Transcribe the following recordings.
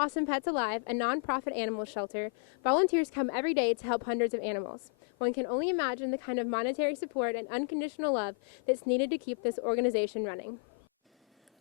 Austin Pets Alive, a nonprofit animal shelter, volunteers come every day to help hundreds of animals. One can only imagine the kind of monetary support and unconditional love that's needed to keep this organization running.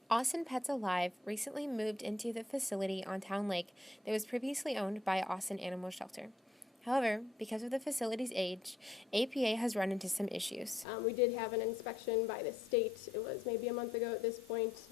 Austin Pets Alive recently moved into the facility on Town Lake that was previously owned by Austin Animal Shelter. However, because of the facility's age, APA has run into some issues. We did have an inspection by the state. It was maybe a month ago at this point.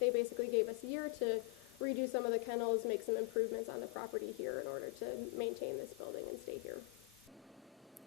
They basically gave us a year to redo some of the kennels, make some improvements on the property here in order to maintain this building and stay here.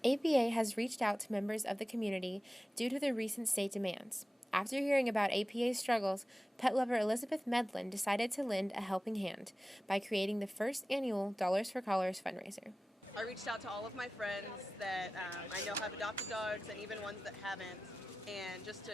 APA has reached out to members of the community due to the recent state demands. After hearing about APA's struggles, pet lover Elizabeth Medlin decided to lend a helping hand by creating the first annual Dollars for Collars fundraiser. I reached out to all of my friends that I know have adopted dogs and even ones that haven't, and just to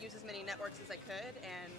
use as many networks as I could, and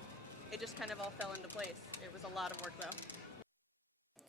it just kind of all fell into place. It was a lot of work though.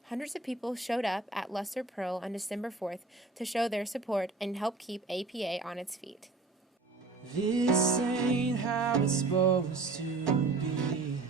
Hundreds of people showed up at Luster Pearl on December 4th to show their support and help keep APA on its feet. This ain't how it's supposed to be.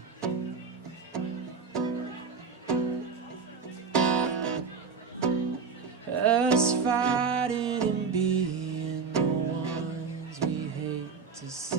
Us fighting and being the ones we hate to see.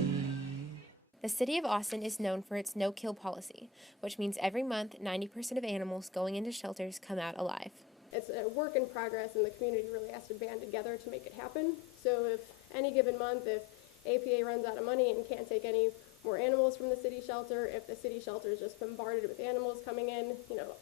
The city of Austin is known for its no-kill policy, which means every month 90% of animals going into shelters come out alive. It's a work in progress, and the community really has to band together to make it happen. So if any given month, if APA runs out of money and can't take any more animals from the city shelter, if the city shelter is just bombarded with animals coming in,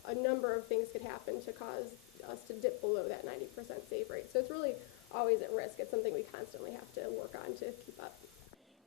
a number of things could happen to cause us to dip below that 90% save rate. So it's really always at risk. It's something we constantly have to work on to keep up.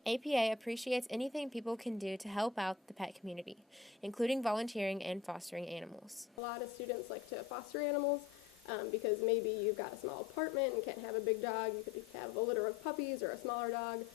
APA appreciates anything people can do to help out the pet community, including volunteering and fostering animals. A lot of students like to foster animals because maybe you've got a small apartment and can't have a big dog. You could have a litter of puppies or a smaller dog.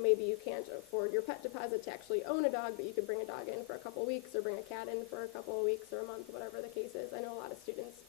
Maybe you can't afford your pet deposit to actually own a dog, but you could bring a dog in for a couple of weeks or bring a cat in for a couple of weeks or a month, whatever the case is. I know a lot of students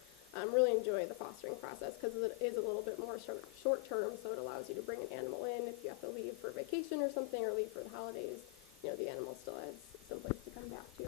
really enjoy the fostering process because it is a little bit more short term, so it allows you to bring an animal in if you have to leave for vacation or something or leave for the holidays. The animal still has some place to come back to.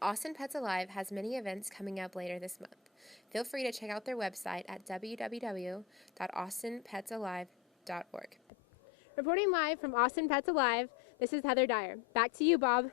Austin Pets Alive has many events coming up later this month. Feel free to check out their website at www.austinpetsalive.org. Reporting live from Austin Pets Alive, this is Heather Dyer. Back to you, Bob.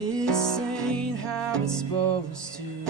This ain't how it's supposed to